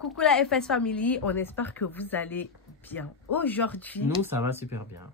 Coucou la FS Family, on espère que vous allez bien. Aujourd'hui... Nous, ça va super bien.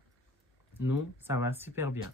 Nous, ça va super bien.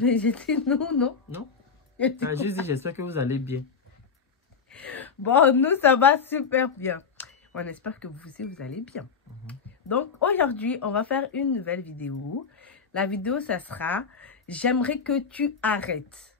Mais j'ai dit non, non. Non? J'ai dit T'as juste dit, j'espère que vous allez bien. Bon, nous, ça va super bien. On espère que vous aussi, vous allez bien. Donc, aujourd'hui, on va faire une nouvelle vidéo. La vidéo, ça sera « J'aimerais que tu arrêtes ».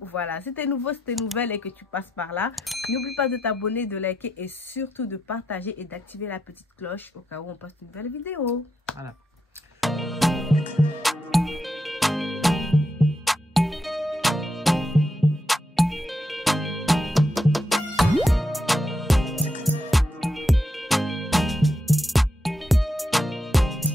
Voilà, si t'es nouveau, si t'es nouvelle et que tu passes par là, n'oublie pas de t'abonner, de liker et surtout de partager et d'activer la petite cloche au cas où on poste une nouvelle vidéo. Voilà.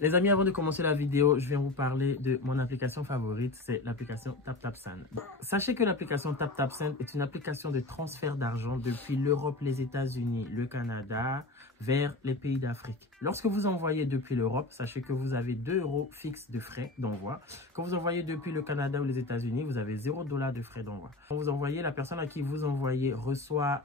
Les amis, avant de commencer la vidéo, je viens vous parler de mon application favorite, c'est l'application TapTapSend. Sachez que l'application TapTapSend est une application de transfert d'argent depuis l'Europe, les États-Unis, le Canada, vers les pays d'Afrique. Lorsque vous envoyez depuis l'Europe, sachez que vous avez 2 € fixes de frais d'envoi. Quand vous envoyez depuis le Canada ou les États-Unis, vous avez 0 $ de frais d'envoi. Quand vous envoyez, la personne à qui vous envoyez reçoit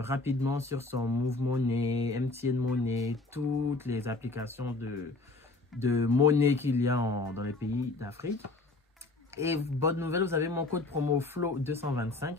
rapidement sur son Move Money, MTN Money, toutes les applications de monnaie qu'il y a dans les pays d'Afrique. Et bonne nouvelle, vous avez mon code promo FLOW225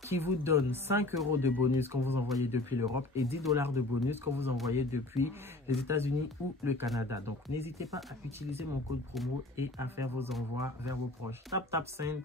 qui vous donne 5 € de bonus quand vous envoyez depuis l'Europe et 10 $ de bonus quand vous envoyez depuis les États-Unis ou le Canada. Donc n'hésitez pas à utiliser mon code promo et à faire vos envois vers vos proches. TapTapSend,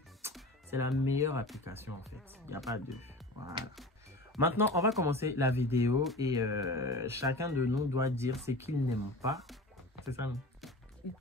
c'est la meilleure application en fait. Il n'y a pas de... Voilà. Maintenant, on va commencer la vidéo et chacun de nous doit dire ce qu'il n'aime pas. C'est ça, non?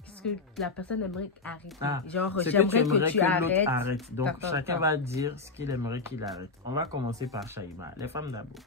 Ce que la personne aimerait arrêter. Ah, genre, j'aimerais que tu arrêtes. arrête. Donc, chacun va dire ce qu'il aimerait qu'il arrête. On va commencer par Shaima. Les femmes d'abord.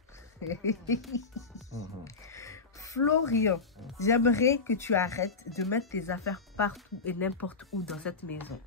Florian, j'aimerais que tu arrêtes de mettre tes affaires partout et n'importe où dans cette maison.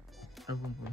Ah bon, bon.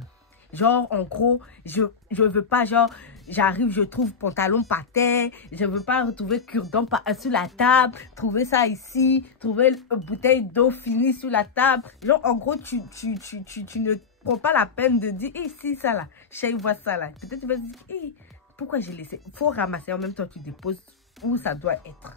Genre, en gros, je veux pas, genre, j'arrive, je trouve pantalon par terre, je veux pas retrouver cure-dent sur la table, trouver ça ici, trouver une bouteille d'eau finie sur la table. Genre, en gros, tu ne prends pas la peine de dire, si, ça là, chez voit ça là. Peut-être tu vas te dire, pourquoi j'ai laissé? Il faut ramasser en même temps, tu déposes où ça doit être.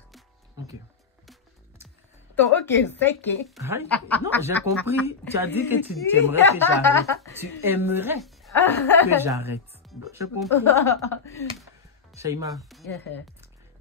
Ok. Donc, ok, c'est que... Non, j'ai compris. Tu as dit que tu aimerais que j'arrête. Tu aimerais que j'arrête. Je comprends. Shaima,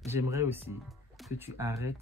j'aimerais aussi que tu arrêtes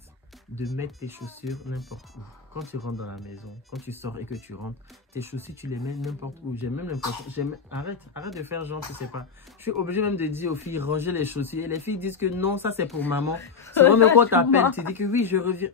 de mettre tes chaussures n'importe où. Quand tu rentres dans la maison, quand tu sors et que tu rentres, tes chaussures, tu les mets n'importe où. J'ai même l'impression... Arrête de faire genre, tu sais pas. Je suis obligé même de dire aux filles, ranger les chaussures. Et les filles disent que non, ça c'est pour maman. C'est vrai, mais quand tu t'appelles, tu dis que oui, je reviens.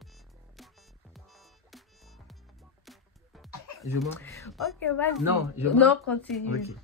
Je mens. Ok, vas-y. Non, non, continue. Okay.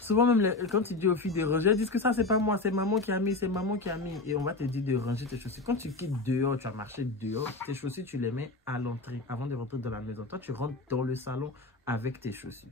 Souvent même, quand tu dis aux filles de ranger, elles disent que ça, c'est pas moi, c'est maman qui a mis, c'est maman qui a mis. Et on va te dire de ranger tes chaussures. Quand tu quittes dehors, tu vas marcher dehors, tes chaussures, tu les mets à l'entrée avant de rentrer dans la maison. Toi, tu rentres dans le salon avec tes chaussures.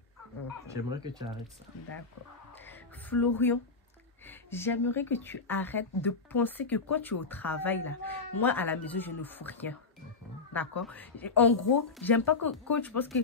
J'aimerais que tu arrêtes ça. D'accord. Florian, j'aimerais que tu arrêtes de penser que quand tu es au travail, là, moi, à la maison, je ne fous rien. D'accord. En gros, j'aime pas que tu penses que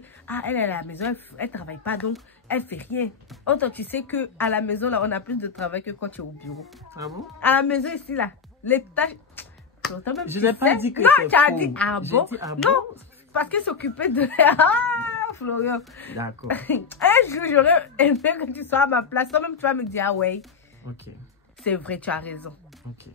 elle est à la maison, elle travaille pas, donc elle fait rien. Autant tu sais que à la maison là, on a plus de travail que quand tu es au bureau. Ah bon? À la maison ici là, les tâches. Je n'ai pas dit que non, c'est tu as faux. dit ah bon? Dit, ah non, bon? parce que s'occuper de Florian. D'accord. Un jour j'aurais aimé que tu sois à ma place, toi même tu vas me dire ah ouais. Ok. C'est vrai, tu as raison. Ok.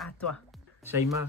À toi. Shaima,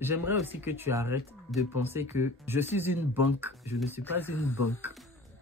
j'aimerais aussi que tu arrêtes de penser que je suis une banque. Je ne suis pas une banque.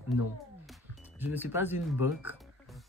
Non. Je ne suis pas une banque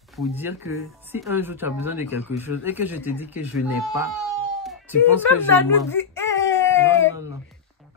pour dire que si un jour tu as besoin de quelque chose et que je te dis que je n'ai pas, tu penses que je mens. Dit, non.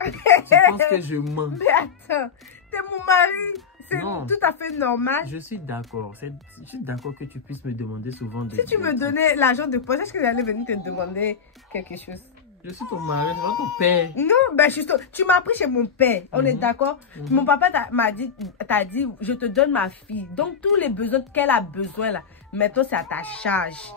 Tu penses que je mens. Mais attends, t'es mon mari. C'est tout à fait normal. Je suis d'accord. Je suis d'accord que tu puisses me demander souvent Si tu me donnais l'argent de poche, est-ce que j'allais venir te demander quelque chose? Je suis ton mari, je suis ton père. Non, ben juste, tu m'as pris chez mon père. On est d'accord? Mon papa t'a dit, je te donne ma fille. Donc, tous les besoins qu'elle a besoin là, maintenant, c'est à ta charge.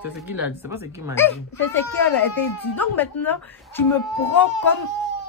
C'est ce qu'il a dit, c'est pas ce qu'il m'a dit. C'est ce qu'il a été dit. Donc, maintenant, tu me prends comme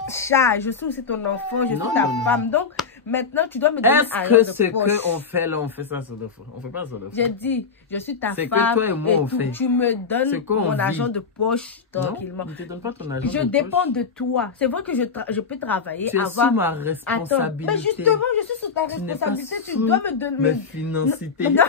chat, je suis aussi ton enfant, je suis Non, ta non, non. femme. Donc, maintenant, tu dois me donner Est-ce argent que de ce poche. qu'on fait là, on fait ça sur le fond? On fait pas sur le fond. J'ai dit, je suis ta C'est que femme toi et moi, on tout. fait. Tu me Ce donnes qu'on mon vit. argent de poche Non, tranquillement. je ne te donne pas ton argent Je de dépends poche. de toi. C'est vrai que je peux travailler, Tu es avoir... sous ma Attends, responsabilité. mais justement, je suis sous ta Tu n'es pas responsabilité. Tu sous dois me donner... mes financiers. Non.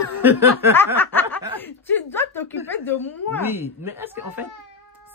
Tu dois t'occuper de moi. Oui, mais est-ce qu'en fait,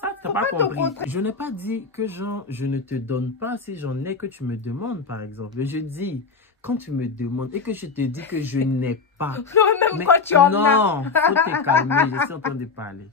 ça, tu n'as Faut pas pas te compris. contraindre. Je n'ai pas dit que genre, je ne te donne pas si j'en ai que tu me demandes, par exemple. Mais je dis, quand tu me demandes et que je te dis que je n'ai pas. Même Mais quand tu en as. non, faut te calmer, je suis en train de parler.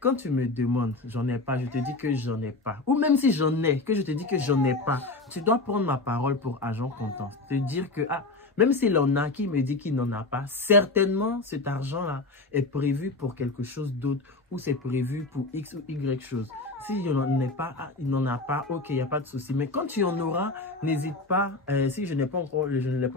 Quand tu me demandes, j'en ai pas, je te dis que j'en ai pas. Ou même si j'en ai, que je te dis que j'en ai pas, tu dois prendre ma parole pour agent comptant. Te dire que, ah, même s'il en a qui me dit qu'il n'en a pas, certainement cet argent-là est prévu pour quelque chose d'autre ou c'est prévu pour X ou Y chose. S'il n'en a pas, ah, il n'en a pas, ok, il n'y a pas de souci. Mais quand tu en auras, n'hésite pas, si je ne l'ai pas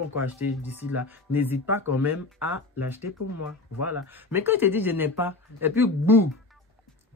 encore acheté d'ici là, n'hésite pas quand même à l'acheter pour moi. Voilà. Mais quand il te dit je n'ai pas, et puis bouh,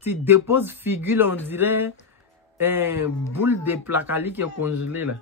tu déposes figure, on dirait un boule de placali qui est congelé là.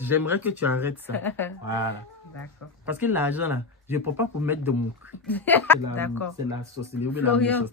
J'aimerais que tu arrêtes ça. Voilà. D'accord. Parce que l'argent là, je ne prends pas pour mettre de mon cul. D'accord. C'est la sauce. Florian,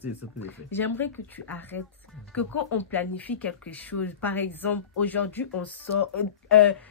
j'aimerais que tu arrêtes. Que quand on planifie quelque chose, par exemple, aujourd'hui on sort,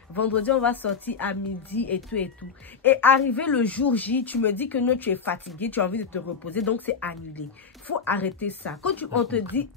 vendredi on va sortir à midi et tout et tout. Et arrivé le jour J, tu me dis que non, tu es fatigué, tu as envie de te reposer, donc c'est annulé. Il faut arrêter ça. Quand on te dit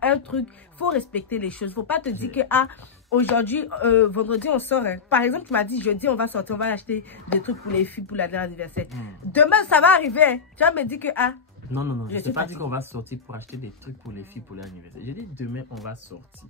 un truc, il faut respecter les choses. Il ne faut pas te dire que, ah, aujourd'hui, vendredi, on sort. Hein. Par exemple, tu m'as dit, jeudi, on va sortir, on va acheter des trucs pour les filles pour la dernière anniversaire. Demain, ça va arriver. Hein. Tu vas me dire que, ah. Non, non, non. Je n'ai pas dit qu'on va sortir pour acheter des trucs pour les filles pour l'anniversaire. J'ai dit, demain, on va sortir.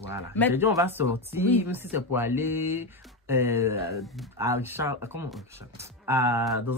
Voilà. Mais... J'ai dit, on va sortir, oui. Même si c'est pour aller dans un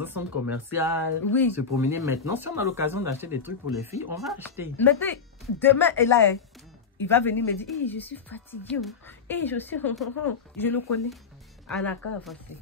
centre commercial, oui. Se promener maintenant. Si on a l'occasion d'acheter des trucs pour les filles, on va acheter. Maintenant, demain, et là, hein. Il va venir me dire, hey, je suis fatiguée. Hey, je suis... Je le connais. Anaka avancé.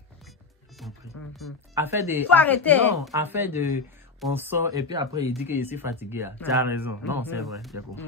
Affaire de... Faut arrêter. Non, affaire de... On sort et puis après, il dit que je suis fatiguée. Tu as raison. Non, c'est vrai. J'ai compris.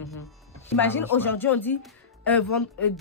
Imagine, aujourd'hui, on dit,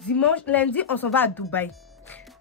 dimanche, lundi, on s'en va à Dubaï.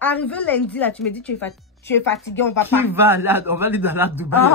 Arrivé lundi, là, tu me dis, tu es fatigué, on va pas. Qui va là? On va aller dans la Dubaï.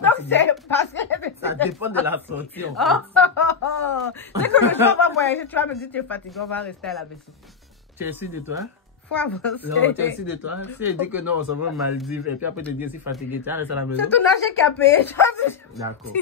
Donc, c'est parce que... Ça dépend de la sortie, en fait. C'est que le jour on va voyager, tu vas me dire, tu es fatigué, on va rester à la maison. Tu es sûr de toi? Faut avancer. Non, tu es sûr de toi? Si elle dit que non, on s'en va aux Maldives et puis après, tu te dis, je suis fatigué, tu vas rester à la maison? C'est ton âge qui a payé. D'accord.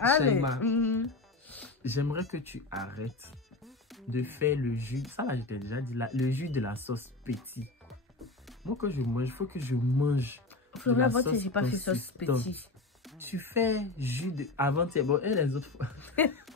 Allez. J'aimerais que tu arrêtes de faire le jus. Ça, là, je t'ai déjà dit, le jus de la sauce petit. Moi, quand je mange, il faut que je mange. Florian, avant, j'ai pas fait sauce petit. Tu fais jus de... Avant-hier, bon, et les autres fois.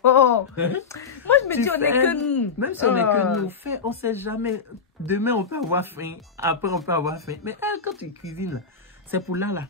Oh. Moi, je me dis, on est que nous. Même si on est que nous, on sait jamais. Demain, on peut avoir faim. Après, on peut avoir faim. Mais quand tu cuisines, c'est pour là.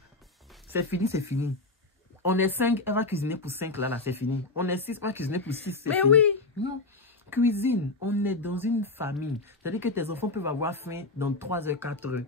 C'est fini, c'est fini. On est 5, elle va cuisiner pour 5 là, c'est fini. On est 6, elle va cuisiner pour 6, c'est fini. Mais oui. Non. Cuisine, on est dans une famille. C'est-à-dire que tes enfants peuvent avoir faim dans 3 heures, 4 heures.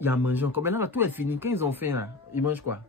Il y a à manger encore. Maintenant, tout est fini. Quand ils ont faim, là, ils mangent quoi?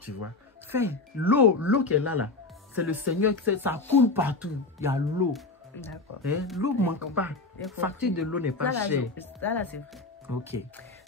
Tu vois? Faim. L'eau qui est là. C'est le Seigneur, ça coule partout. Il y a l'eau. D'accord. L'eau ne manque pas. La facture de l'eau n'est pas chère. Ça, là, c'est vrai. Ok.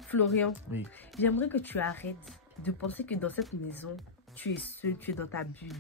Florian, oui. J'aimerais que tu arrêtes de penser que dans cette maison, tu es seul, tu es dans ta bulle.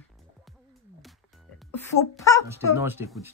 Faut pas... Non, je t'écoute.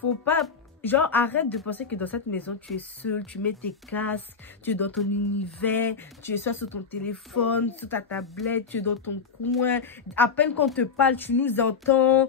Faut pas... Genre, arrête de penser que dans cette maison, tu es seul, tu mets tes casques, tu es dans ton univers, tu es soit sur ton téléphone, sur ta tablette, tu es dans ton coin. À peine qu'on te parle, tu nous entends.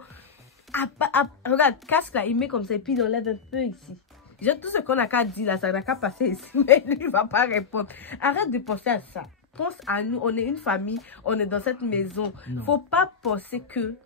Regarde, casque là, il met comme ça et puis il enlève un peu ici. Genre, tout ce qu'on a qu'à dire là, ça n'a qu'à passer ici, mais lui, il ne va pas répondre. Arrête de penser à ça. Pense à nous, on est une famille, on est dans cette maison. Il ne faut pas penser que...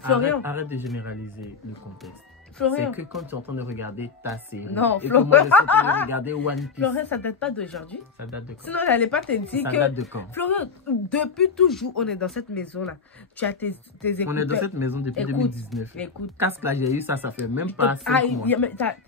Florian, arrête de généraliser le contexte. C'est que quand tu es en train de regarder ta série. Non, et Florian. Que moi, je suis en train de regarder One Piece. Florian, ça date pas d'aujourd'hui. Ça date de quand? Sinon, j'allais pas te dire ça que... date de quand? Florian, depuis toujours, on est dans cette maison-là. Tu as tes écouteurs. On est dans cette maison depuis 2019. Écoute. Casque là, j'ai eu ça fait même pas 5 mois.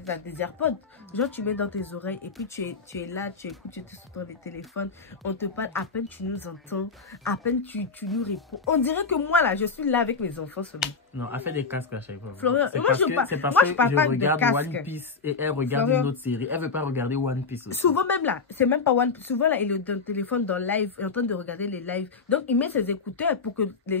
T'as des AirPods. Genre, tu mets dans tes oreilles et puis tu es là, tu écoutes, tu es sur ton téléphone. On te parle, à peine tu nous entends, à peine tu nous réponds. On dirait que moi, là, je suis là avec mes enfants seulement. Non, à faire des casques à chaque fois. Florian, moi, je parle. c'est parce Moi, que je parle je pas de regarde casque. One Piece et elle regarde Florian. une autre série. Elle veut pas regarder One Piece aussi. Souvent même là, c'est même pas One. Souvent là, il est dans le téléphone, dans le live, il est en train de regarder les lives. Donc, il met ses écouteurs pour que les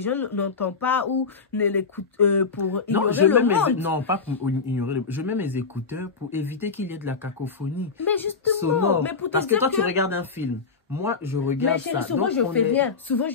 gens n'entendent pas ou ne l'écoutent pour Non, ignorer le monde. non, pas pour ignorer. Je mets mes écouteurs pour éviter qu'il y ait de la cacophonie Mais justement, sonore. mais pour te Parce que dire toi, tu regardes un film. Moi, je regarde mais chérie, ça. souvent Donc, je on fais est- rien. Souvent,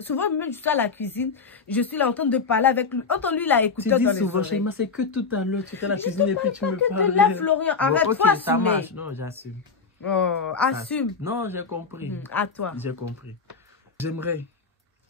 souvent même je suis à la cuisine, je suis là en train de parler avec lui. Entends-lui, il a Tu écouteur dans dis les souvent, oreilles. Chérie, c'est que tout à l'heure, tu étais à la cuisine et puis tu me Que parlais. de là, Florian, arrête, Bon, faut ok, ça assumer. marche. Non, j'assume. Oh, assume. Non, j'ai compris. À toi. J'ai compris. J'aimerais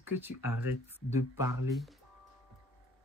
que tu arrêtes de parler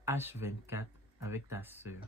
H24 avec ta soeur.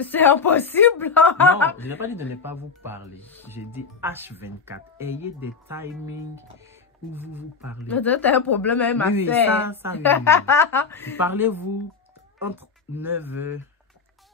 C'est impossible. Non, je n'ai pas dit de ne pas vous parler. J'ai dit H24. Ayez des timings où vous vous parlez. Peut-être t'as un problème avec ma Oui, sœur. ça, oui. Parlez-vous entre 9h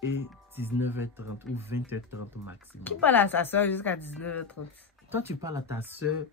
et 19h30 ou 20h30 au maximum. Qui parle à sa soeur jusqu'à 19h30? Toi, tu parles à ta soeur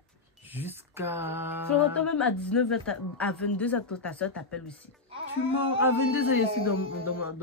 jusqu'à... Florian, toi même à 19h, à 22h, ta soeur t'appelle aussi. Tu mens. À 22h, je suis dans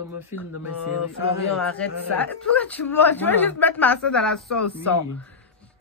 mon film, dans mes séries. Florian, arrête ça. Pourquoi tu mens? Tu veux juste mettre ma soeur dans la sauce. Oui.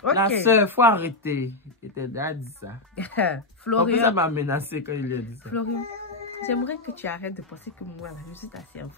Ok. La soeur, faut arrêter. Il t'a déjà dit ça. En plus, ça Florian, m'a menacé quand il lui a dit ça. Florian, j'aimerais que tu arrêtes de penser que moi, là, je suis ta servante.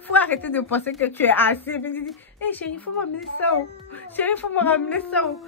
Faut arrêter de penser que tu es assez. Mais tu dis, hé chérie, il faut m'amener ça. Oh. Chérie, il faut me ramener ça. Oh.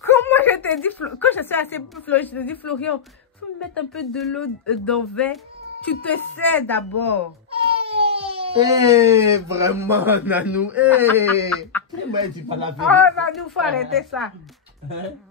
Comme moi, je te dis, quand je suis assez plus Florian, je te dis, Florian, faut me mettre un peu de l'eau dans le verre. Tu te sais d'abord. Eh, vraiment, Nanou. Eh. Moi, elle dit pas la Oh, vérité. Nanou, faut arrêter ça.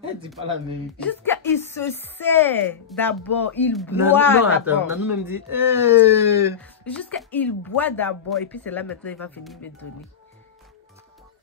Elle dit pas la vérité. Jusqu'à il se sait d'abord, il Non, boit non, attends. d'abord. Nanou me dit, eh. Jusqu'à il boit d'abord et puis c'est là maintenant il va venir me donner.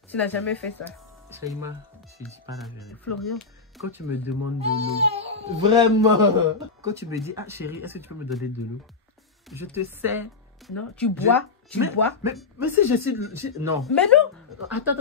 Tu n'as jamais fait ça, Shaima, je dis pas la vérité. Florian. Quand tu me demandes de l'eau, vraiment. Quand tu me dis, ah chérie, est-ce que tu peux me donner de l'eau? Je te sais. Non, tu bois, tu mais, bois. Mais si je suis... Non. Mais non. Attends.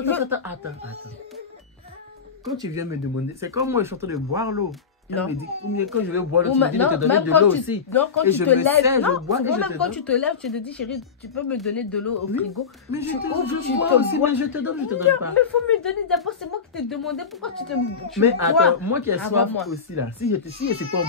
Quand tu viens me demander, c'est comme moi je suis en train de boire l'eau. Non. Elle me dit, ou bien quand je vais boire l'eau, Ou tu me dis de te donner même de quand l'eau tu, aussi. non, quand Et tu je te me lèves, sers, je non, bois et souvent je même te quand donne. tu te lèves, tu te dis chérie, tu peux me donner de l'eau au Oui. frigo. Mais je Tu ouvres, te tu bois te aussi, bois. mais je te donne Non, pas. mais faut me donner d'abord, c'est moi qui t'ai demandé pourquoi tu te Mais bois. attends, moi qui ai Avant soif moi. aussi là, si j'étais pas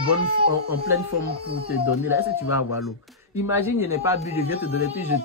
en pleine forme pour te donner là, est-ce que tu vas avoir l'eau? Imagine, je n'ai pas bu, je viens te donner, puis je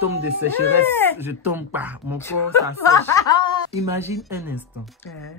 tombe de sécheresse, je tombe pas, mon corps ça sèche. Imagine un instant.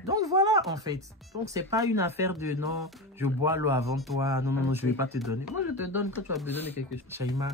Donc voilà en fait. Donc c'est pas une affaire de non, je bois l'eau avant toi, non, je vais pas te donner. Moi je te donne quand tu as besoin de quelque chose. Shaima,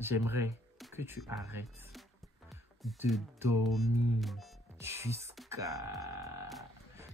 j'aimerais que tu arrêtes de dormir jusqu'à...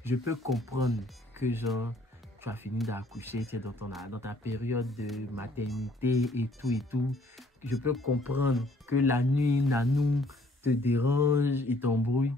Je peux comprendre que genre tu as fini d'accoucher, tu es dans ta période de maternité et tout. Je peux comprendre que la nuit, Nanou te dérange et t'embrouille.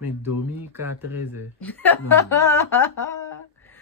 Mais dormir qu'à 13h.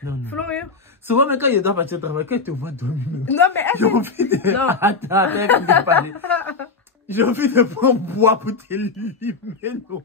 Non. Florian. Souvent, même quand il doit partir au travail, quand il te voit dormir, Non, mais j'ai envie de... Non. Attends, de parler. J'ai envie de prendre bois pour te limer, non.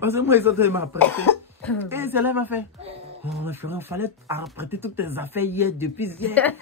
Parce que moi, ils sont en train de m'apprêter. Et c'est là, il m'a fait. Oh, Florian, il fallait apprêter toutes tes affaires hier, depuis hier.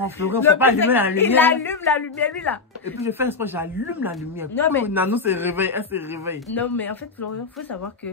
Oh, Florian, faut pas allumer la lumière. Il allume la lumière, lui là. Et puis, je fais un sport, j'allume la lumière. Non, mais... Nanou se réveille, elle se réveille. Non, mais en fait, Florian, il faut savoir que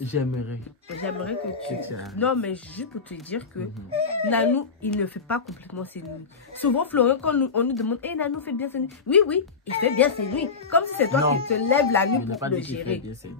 J'aimerais. que tu... tu arrêtes. Non, mais juste pour te dire que Nanou, il ne fait pas complètement ses nuits. Souvent, Florian, quand on nous demande, hé, Nanou fait bien ses nuits. Oui, il fait bien ses nuits. Comme si c'est toi Non. qui te lèves la nuit Je n'ai pour pas le dit qu'il fait gérer. bien, c'est...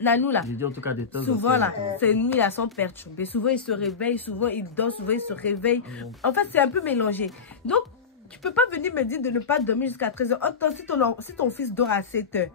Nanou, là, J'ai dit en tout cas de temps en souvent, temps. là, ses nuits, là, sont perturbées. Souvent, il se réveille, souvent, il dort, souvent, il se réveille. En fait, c'est un peu mélangé. Donc, tu peux pas venir me dire de ne pas dormir jusqu'à 13h. Si ton fils dort à 7h,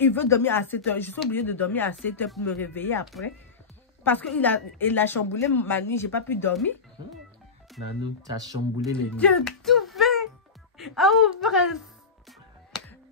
il veut dormir à 7h. Je suis obligée de dormir à 7h pour me réveiller après. Parce qu'il a chamboulé ma nuit, j'ai pas pu dormir. Nanou, tu as chamboulé les nuits. J'ai tout fait. Oh, bref.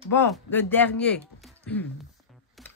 Bon, le dernier.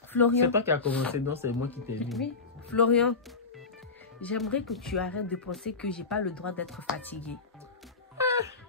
Florian. C'est toi qui as commencé, donc c'est moi qui t'ai mis. Oui, Florian. J'aimerais que tu arrêtes de penser que j'ai pas le droit d'être fatiguée.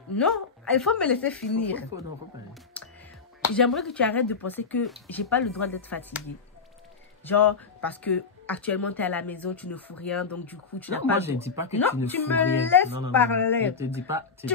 Non, il faut me laisser finir. Non, faut pas aller. J'aimerais que tu arrêtes de penser que j'ai pas le droit d'être fatiguée. Genre, parce que actuellement, tu es à la maison, tu ne fous rien, donc du coup, tu n'as Non, pas... moi, je ne dis pas que Non, tu ne tu fous me rien. laisses Non, parler. Je te dis pas... Tu me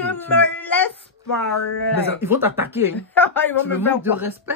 laisses parler. Mais ils vont t'attaquer. Hein. Ils vont Tu me me faire manques de quoi? respect.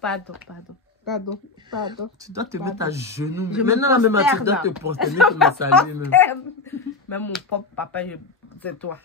Pardon. Tu dois te mettre à genoux. Je me Maintenant, même tu dois prosterne. te prosterner pour me saluer. Même. Même mon propre papa, c'est toi.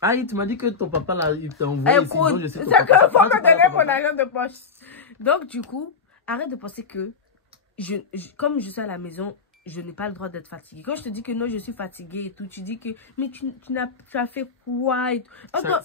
Ah, tu m'as dit que ton papa, là, il t'a envoyé ici. Écoute, Donc, c'est je sais que ton papa. faut Ah, tu me parles à donner ton mon papa. argent de poche. Donc, du coup, arrête de penser que, comme je suis à la maison, je n'ai pas le droit d'être fatiguée. Quand je te dis que non, je suis fatiguée et tout, tu dis que, mais tu as fait quoi et tout.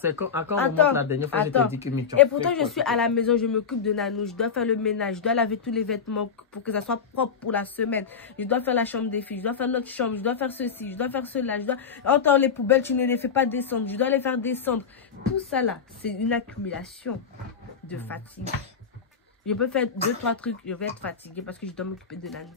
C'est quand on attends, remonte la dernière fois, je t'ai dit que mais tu as Et fait pourtant, je quoi, suis à la maison, je m'occupe de Nanou, je dois faire le ménage, je dois laver tous les vêtements pour que ça soit propre pour la semaine. Je dois faire la chambre des filles, je dois faire notre chambre, je dois faire ceci, je dois faire cela, je dois... Entends les poubelles, tu ne les fais pas descendre, je dois les faire descendre. Tout ça là, c'est une accumulation de fatigue. Je peux faire 2-3 trucs, je vais être fatiguée parce que je dois m'occuper de Nanou.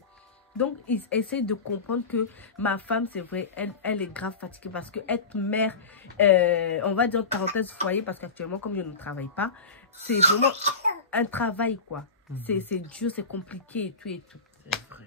Donc, ils essayent de comprendre que ma femme, c'est vrai, elle est grave fatiguée parce que être mère, on va dire parenthèse foyer, parce qu'actuellement, comme je ne travaille pas, c'est vraiment un travail, quoi. C'est dur, c'est compliqué et tout et tout. C'est vrai.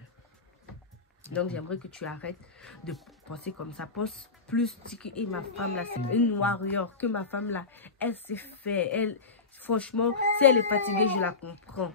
Donc, j'aimerais que tu arrêtes de penser comme ça. Pense plus, dis que ma femme, là, c'est une warrior, que ma femme, là, elle s'est fait. Elle, franchement, si elle est fatiguée, je la comprends.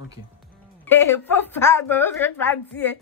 Ok. Et faut pas dans ce que tu vas dire.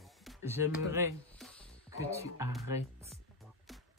J'aimerais que tu arrêtes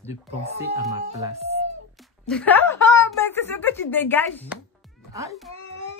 de penser à ma place. Oh, mais c'est ce que tu dégages.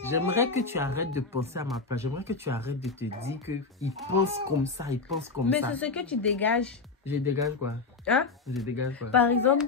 J'aimerais que tu arrêtes de penser à ma place. J'aimerais que tu arrêtes de te dire qu'ils pensent comme ça, ils pensent comme Mais ça. c'est ce que tu dégages. Je dégage quoi? Hein? Je dégage quoi? Par exemple,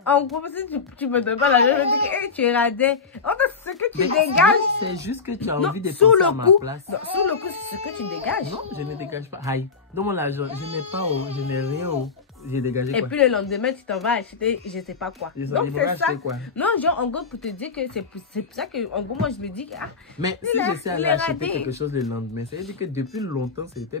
en gros, si tu me donnes pas l'argent, je dis que hey, tu es radin. Oh, c'est ce que tu dégages. C'est juste que tu as Non, envie de sous penser le à ma coup, place. non, sous le coup, c'est ce que tu dégages. Non, je ne dégage pas. Aïe, donne-moi l'argent. Je n'ai pas, je n'ai rien. J'ai dégagé Et quoi? puis le lendemain, tu t'en vas acheter, je sais pas quoi. Donc c'est ça. Quoi? Non, genre, en gros, pour te dire que c'est pour ça que, en gros, moi, je me dis que, ah, Mais si là, je sais il aller est acheter radé. quelque chose le lendemain, ça veut dire que depuis longtemps, c'était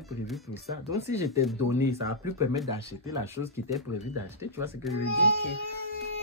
prévu pour ça. Donc si j'étais donné, ça va plus permettre d'acheter la chose qui était prévue d'acheter. Tu vois ce que je veux dire? ok,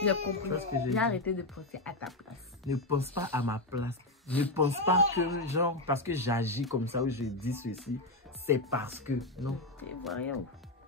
j'ai compris. Tu vois ce que j'ai J'ai dit? arrêté de penser à ta place. Ne pense pas à ma place. Ne pense pas que, genre, parce que j'agis comme ça ou je dis ceci, c'est parce que. Non. Tu vois rien.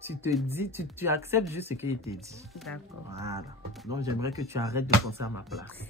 Tu te dis, tu acceptes juste ce qu'il te dit. D'accord. Voilà. Donc j'aimerais que tu arrêtes de penser à ma place.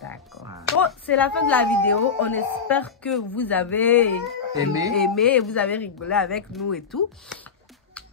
D'accord. Voilà. Bon, c'est la fin de la vidéo. On espère que vous avez aimé et vous avez rigolé avec nous et tout.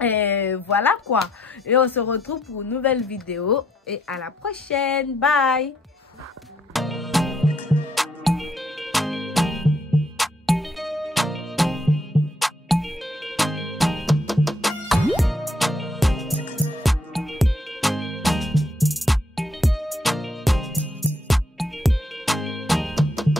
Et voilà quoi. Et on se retrouve pour une nouvelle vidéo. Et à la prochaine. Bye.